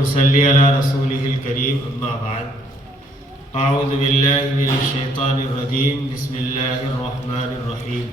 نصلی علی رسولہ الکریم اما بعد اعوذ باللہ من الشیطان الرجیم بسم اللہ الرحمن الرحیم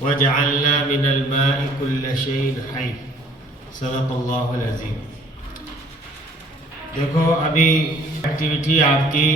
وجعلنا من الماء كل شيء حی صدق اللہ العظیم۔ دیکھو ابھی ایکٹیویٹی آپ کی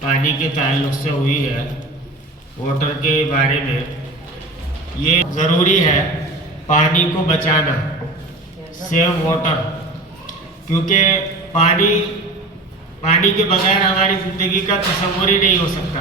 پانی کے تعلق سے ہوئی ہے، واٹر کے بارے میں۔ یہ ضروری ہے پانی کو بچانا، سیو واٹر، کیونکہ پانی کے بغیر ہماری زندگی کا تصور ہی نہیں ہو سکتا۔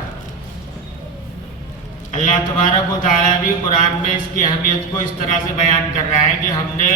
اللہ تبارک و تعالیٰ بھی قرآن میں اس کی اہمیت کو اس طرح سے بیان کر رہا ہے کہ ہم نے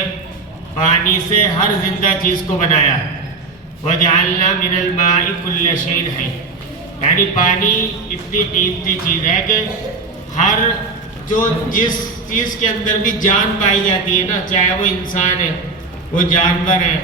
پانی سے ہر زندہ چیز کو بنایا ہے۔ وَجَعَلْنَا مِنَ الْمَاءِ كُلَّ شَيْءٍ حَيٍّ، یعنی پانی اتنی قیمتی چیز ہے کہ جس چیز کے اندر بھی جان پائی جاتی ہے نا، چاہے وہ انسان ہے، وہ جانور ہے،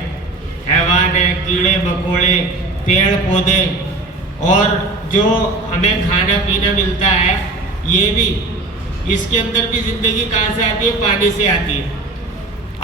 حیوان ہے، کیڑے مکوڑے، پیڑ پودے، اور جو ہمیں کھانا پینا ملتا ہے، یہ بھی اس کے اندر بھی زندگی کہاں سے آتی ہے؟ پانی سے آتی ہے۔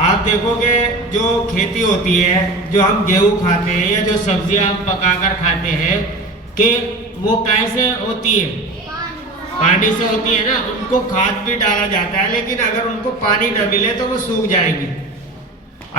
آپ دیکھو کہ جو کھیتی ہوتی ہے، جو ہم گیہوں کھاتے ہیں یا جو سبزیاں ہم پکا کر کھاتے ہیں، کہ وہ کیسے ہوتی ہے؟ پانی سے ہوتی ہے نا۔ ان کو کھاد بھی ڈالا جاتا ہے، لیکن اگر ان کو پانی نہ ملے تو وہ سوکھ جائیں گی۔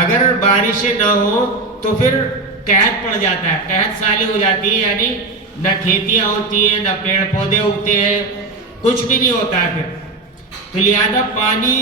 اگر بارشیں نہ ہو تو پھر قحط پڑ جاتا ہے، قحط سالی ہو جاتی ہے، یعنی نہ کھیتیاں ہوتی ہیں، نہ پیڑ پودے اگتے ہیں، کچھ بھی نہیں ہوتا ہے پھر۔ تو لہذا پانی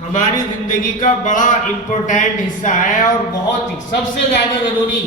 ہماری زندگی کا بڑا امپورٹنٹ حصہ ہے، اور بہت ہی سب سے زیادہ ضروری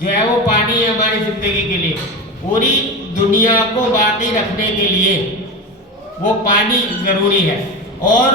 جو ہے وہ پانی ہے ہماری زندگی کے لیے۔ پوری دنیا کو باقی رکھنے کے لیے وہ پانی ضروری ہے، اور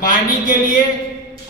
پانی کے لیے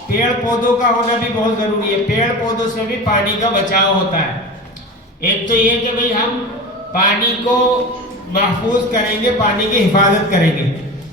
پیڑ پودوں کا ہونا بھی بہت ضروری ہے۔ پیڑ پودوں سے بھی پانی کا بچاؤ ہوتا ہے۔ ایک تو یہ کہ بھئی ہم پانی کو محفوظ کریں گے، پانی کی حفاظت کریں گے۔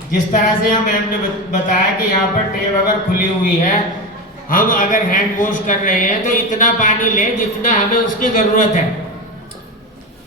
جس طرح سے ہم نے بتایا کہ یہاں پر ٹیپ اگر کھلی ہوئی ہے، ہم اگر ہینڈ واش کر رہے ہیں تو اتنا پانی لیں جتنا ہمیں اس کی ضرورت ہے۔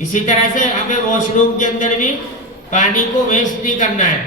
اسی طرح سے ہمیں واش روم کے اندر بھی پانی کو ویسٹ نہیں کرنا ہے،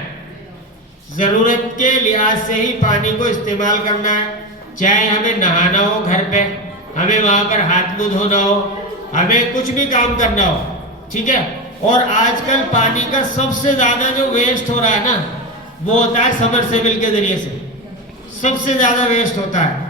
ضرورت کے لحاظ سے ہی پانی کو استعمال کرنا ہے۔ چاہے ہمیں نہانا ہو گھر پہ، ہمیں وہاں پر ہاتھ منہ دھونا ہو، ہمیں کچھ بھی کام کرنا ہو، ٹھیک ہے۔ اور آج کل پانی کا سب سے زیادہ جو ویسٹ ہو رہا ہے نا، وہ ہوتا ہے سمرسیبل کے ذریعے سے۔ سب سے زیادہ ویسٹ ہوتا ہے۔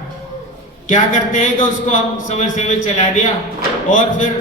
کیا کرتے ہیں کہ اس کو ہم سمرسیبل چلا دیا اور پھر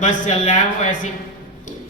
بس چل رہا ہے وہ ایسی،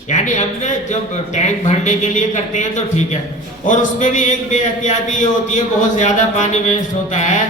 یعنی ہم نے جب ٹینک بھرنے کے لیے کرتے ہیں تو ٹھیک ہے، اور اس میں بھی ایک بے احتیاطی یہ ہوتی ہے، بہت زیادہ پانی ویسٹ ہوتا ہے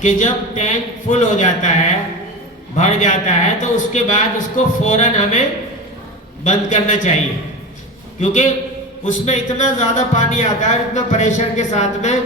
کہ جب ٹینک فل ہو جاتا ہے، بھر جاتا ہے، تو اس کے بعد اس کو فوراً ہمیں بند کرنا چاہیے، کیونکہ اس میں اتنا زیادہ پانی آتا ہے، اتنا پریشر کے ساتھ میں،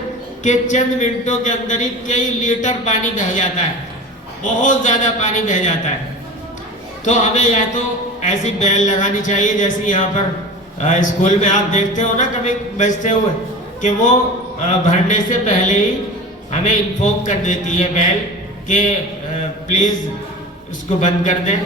کہ چند منٹوں کے اندر ہی کئی لیٹر پانی بہہ جاتا ہے، بہت زیادہ پانی بہہ جاتا ہے۔ تو ہمیں یا تو ایسی بیل لگانی چاہیے، جیسے یہاں پر اسکول میں آپ دیکھتے ہو نا کبھی بجتے ہوئے، کہ وہ بھرنے سے پہلے ہی ہمیں انفارم کر دیتی ہے بیل کہ پلیز اس کو بند کر دیں،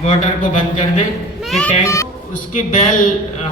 موٹر کو بند کر دیں، کہ ٹینک اس کی بیل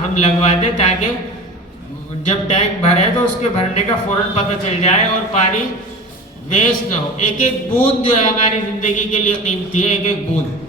ہم لگوا دیں، تاکہ جب ٹینک بھرے تو اس کے بھرنے کا فوراً پتہ چل جائے اور پانی ویسٹ نہ ہو۔ ایک ایک بوند جو ہے ہماری زندگی کے لیے قیمتی ہے، ایک ایک بوند۔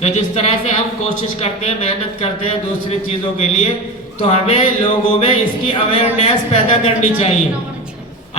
تو جس طرح سے ہم کوشش کرتے ہیں، محنت کرتے ہیں دوسری چیزوں کے لیے، تو ہمیں لوگوں میں اس کی اویئرنیس پیدا کرنی چاہیے۔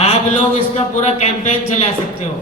آپ لوگ اس کا پورا کیمپین چلا سکتے ہو،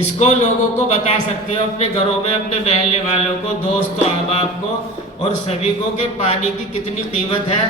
اس کو لوگوں کو بتا سکتے ہو، اپنے گھروں میں، اپنے محلے والوں کو، دوست و احباب کو، اور سبھی کو، کہ پانی کی کتنی قیمت ہے۔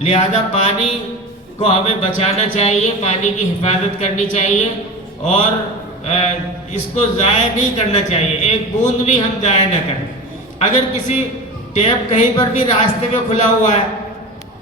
لہذا پانی کو ہمیں بچانا چاہیے، پانی کی حفاظت کرنی چاہیے، اور اس کو ضائع نہیں کرنا چاہیے، ایک بوند بھی ہم ضائع نہ کریں۔ اگر کسی ٹیپ کہیں پر بھی راستے میں کھلا ہوا ہے،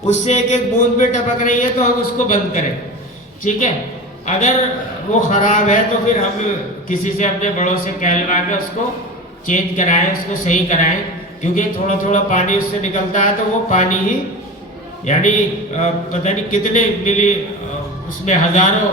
اس سے ایک ایک بوند بھی ٹپک رہی ہے، تو ہم اس کو بند کریں، ٹھیک ہے۔ اگر وہ خراب ہے تو پھر ہم کسی سے، اپنے بڑوں سے کہلوا کے اس کو چینج کرائیں، اس کو صحیح کرائیں، کیونکہ تھوڑا تھوڑا پانی اس سے نکلتا ہے، تو وہ پانی ہی یعنی پتہ نہیں کتنے ملی، اس میں ہزاروں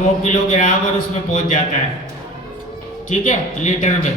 وہ کلو گرام اور اس میں پہنچ جاتا ہے، ٹھیک ہے، لیٹر میں۔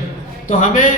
تو ہمیں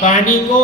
پانی کو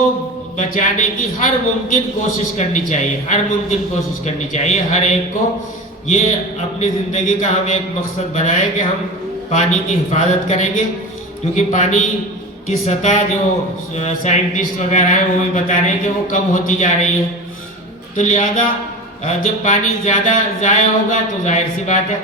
بچانے کی ہر ممکن کوشش کرنی چاہیے، ہر ممکن کوشش کرنی چاہیے، ہر ایک کو یہ اپنی زندگی کا ہم ایک مقصد بنائیں کہ ہم پانی کی حفاظت کریں گے۔ کیونکہ پانی کی سطح جو سائنٹسٹ وغیرہ ہیں وہ بھی بتا رہے ہیں کہ وہ کم ہوتی جا رہی ہے. تو لہذا جب پانی زیادہ ضائع ہوگا تو ظاہر سی بات ہے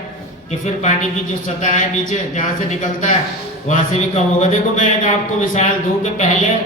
کہ پھر پانی کی جو سطح ہے نیچے جہاں سے نکلتا ہے وہاں سے بھی کم ہوگا. دیکھو میں ایک آپ کو مثال دوں کہ پہلے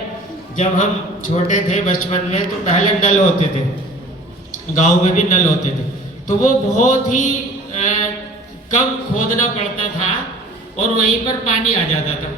جب ہم چھوٹے تھے بچپن میں تو پہلے نل ہوتے تھے, گاؤں میں بھی نل ہوتے تھے, تو وہ بہت ہی کم کھودنا پڑتا تھا اور وہیں پر پانی آ جاتا تھا.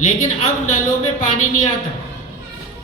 لیکن اب نلوں میں پانی نہیں آتا.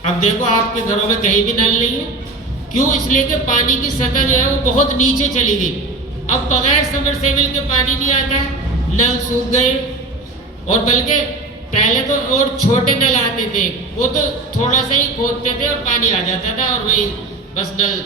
اب دیکھو آپ کے گھروں میں کہیں بھی نل نہیں ہے. کیوں؟ اس لیے کہ پانی کی سطح جو ہے وہ بہت نیچے چلی گئی. اب بغیر سمرسیبل کے پانی نہیں آتا ہے, نل سوکھ گئے. اور بلکہ پہلے تو اور چھوٹے نل آتے تھے, وہ تو تھوڑا سا ہی کھودتے تھے اور پانی آ جاتا تھا اور وہی بس نل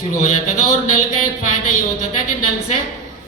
شروع ہو جاتا تھا. اور نل کا ایک فائدہ یہ ہوتا تھا کہ نل سے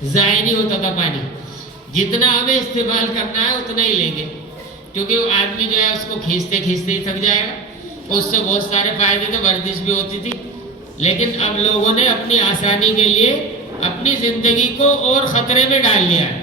ضائع نہیں ہوتا تھا پانی. جتنا ہمیں استعمال کرنا ہے اتنا ہی لیں گے, کیونکہ وہ آدمی جو ہے اس کو کھینچتے کھینچتے ہی تھک جائے گا. اس سے بہت سارے فائدے تھے, ورزش بھی ہوتی تھی. لیکن اب لوگوں نے اپنی آسانی کے لیے اپنی زندگی کو اور خطرے میں ڈال لیا ہے.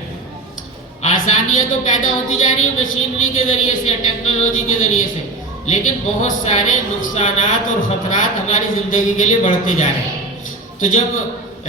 آسانیاں تو پیدا ہوتی جا رہی ہیں مشینری کے ذریعے سے, ٹیکنالوجی کے ذریعے سے, لیکن بہت سارے نقصانات اور خطرات ہماری زندگی کے لیے بڑھتے جا رہے ہیں. تو جب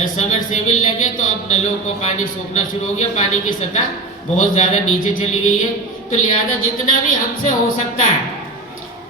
سمرسیبل لگے تو اب نلوں کو پانی سوکھنا شروع ہو گیا, پانی کی سطح بہت زیادہ نیچے چلی گئی ہے. تو لہذا جتنا بھی ہم سے ہو سکتا ہے,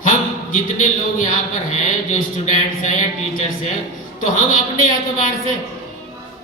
ہم جتنے لوگ یہاں پر ہیں جو اسٹوڈنٹس ہیں یا ٹیچرس ہیں, تو ہم اپنے اعتبار سے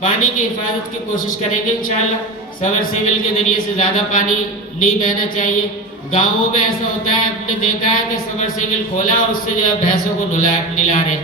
پانی کی حفاظت کی کوشش کریں گے انشاءاللہ. سمرسیبل کے ذریعے سے زیادہ پانی نہیں بہنا چاہیے. گاؤں میں ایسا ہوتا ہے, ہم نے دیکھا ہے کہ سمرسیبل کھولا اور اس سے جو ہے بھینسوں کو نلا رہے,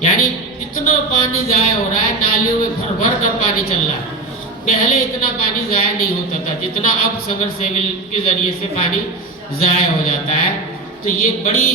یعنی اتنا پانی ضائع ہو رہا ہے, نالیوں میں بھر بھر کر پانی چل رہا ہے. پہلے اتنا پانی ضائع نہیں ہوتا تھا جتنا اب سمرسیبل کے ذریعے سے پانی ضائع ہو جاتا ہے. تو یہ بڑی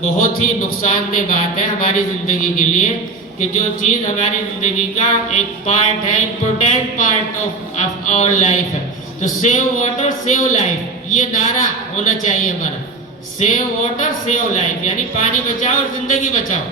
بہت ہی نقصان دہ بات ہے ہماری زندگی کے لیے کہ جو چیز ہماری زندگی کا ایک پارٹ ہے, important part of our life ہے. تو سیو واٹر سیو لائف, یہ نعرہ ہونا چاہیے ہمارا. سیو واٹر سیو لائف, یعنی پانی بچاؤ اور زندگی بچاؤ,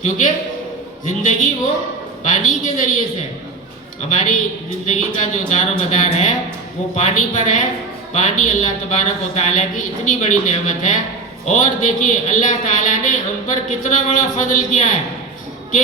کیونکہ زندگی وہ پانی کے ذریعے سے ہے. ہماری زندگی کا جو دار و مدار ہے وہ پانی پر ہے. پانی اللہ تبارک و تعالیٰ کی اتنی بڑی نعمت ہے. اور دیکھیے اللہ تعالیٰ نے ہم پر کتنا بڑا فضل کیا ہے کہ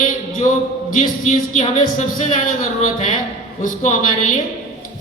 جس چیز کی ہمیں سب سے زیادہ ضرورت ہے اس کو ہمارے لیے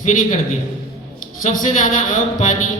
فری کر دیا. سب سے زیادہ عام پانی.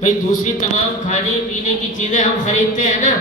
بھئی دوسری تمام کھانے پینے کی چیزیں ہم خریدتے ہیں نا,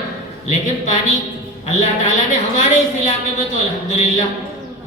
لیکن پانی اللہ تعالیٰ نے ہمارے اس علاقے میں تو الحمدللہ,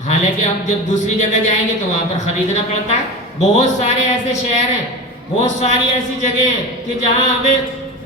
حالانکہ ہم جب دوسری جگہ جائیں گے تو وہاں پر خریدنا پڑتا ہے. بہت سارے ایسے شہر ہیں, بہت ساری ایسی جگہیں ہیں کہ جہاں ہمیں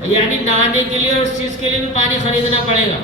یعنی نہانے کے لیے اور اس چیز کے لیے بھی پانی خریدنا پڑے گا.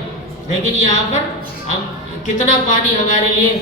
لیکن یہاں پر ہم کتنا پانی ہمارے لیے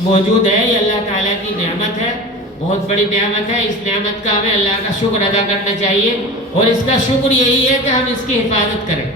موجود ہے. یہ اللہ تعالیٰ کی نعمت ہے, بہت بڑی نعمت ہے. اس نعمت کا ہمیں اللہ کا شکر ادا کرنا چاہیے, اور اس کا شکر یہی ہے کہ ہم اس کی حفاظت کریں.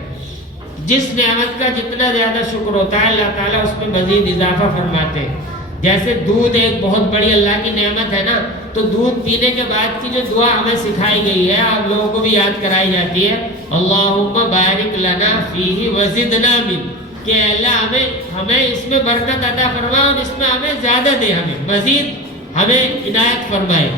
جس نعمت کا جتنا زیادہ شکر ہوتا ہے اللہ تعالیٰ اس میں مزید اضافہ فرماتے ہیں. جیسے دودھ ایک بہت بڑی اللہ کی نعمت ہے نا, تو دودھ پینے کے بعد کی جو دعا ہمیں سکھائی گئی ہے, آپ لوگوں کو بھی یاد کرائی جاتی ہے, اللہم بارک لنا فیہ وزدنا من, کہ اللہ ہمیں اس میں برکت عطا فرما اور اس میں ہمیں زیادہ دے, ہمیں مزید ہمیں عنایت فرمائے.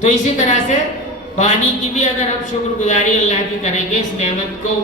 تو اسی طرح سے پانی کی بھی اگر ہم شکر گزاری اللہ کی کریں گے, اس نعمت کو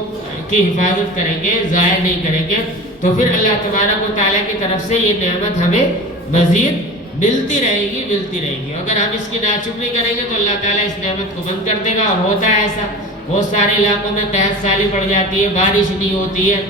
کی حفاظت کریں گے, ضائع نہیں کریں گے, تو پھر اللہ تبارک و تعالیٰ کی طرف سے یہ نعمت ہمیں مزید ملتی رہے گی. اگر ہم اس کی ناشکری کریں گے تو اللہ تعالیٰ اس نعمت کو بند کر دے گا. اور ہوتا ہے ایسا, بہت سارے علاقوں میں قحط سالی پڑ جاتی ہے, بارش نہیں ہوتی ہے,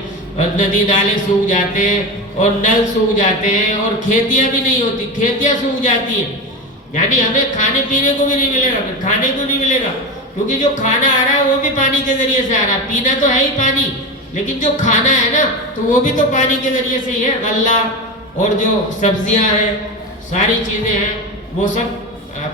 ندی نالے سوکھ جاتے ہیں اور نل سوکھ جاتے ہیں, اور کھیتیاں بھی نہیں ہوتی, کھیتیاں سوکھ جاتی ہیں. یعنی ہمیں کھانے پینے کو بھی نہیں ملے گا. کھانے کو نہیں ملے گا کیونکہ جو کھانا آ رہا ہے وہ بھی پانی کے ذریعے سے آ رہا ہے. پینا تو ہے ہی پانی, لیکن جو کھانا ہے نا تو وہ بھی تو پانی کے ذریعے سے ہی ہے. غلہ اور جو سبزیاں ہیں, ساری چیزیں ہیں, وہ سب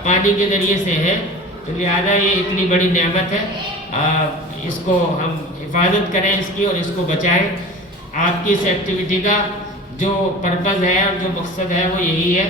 پانی کے ذریعے سے ہیں. تو لہذا یہ اتنی بڑی نعمت ہے, اس کو ہم حفاظت کریں اس کی اور اس کو بچائیں. آپ کی اس ایکٹیویٹی کا جو پرپز ہے اور جو مقصد ہے وہ یہی ہے.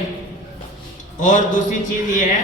اور دوسری چیز یہ ہے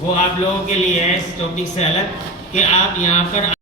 وہ آپ لوگوں کے لیے ہے اس ٹاپک سے الگ, کہ آپ یہاں پر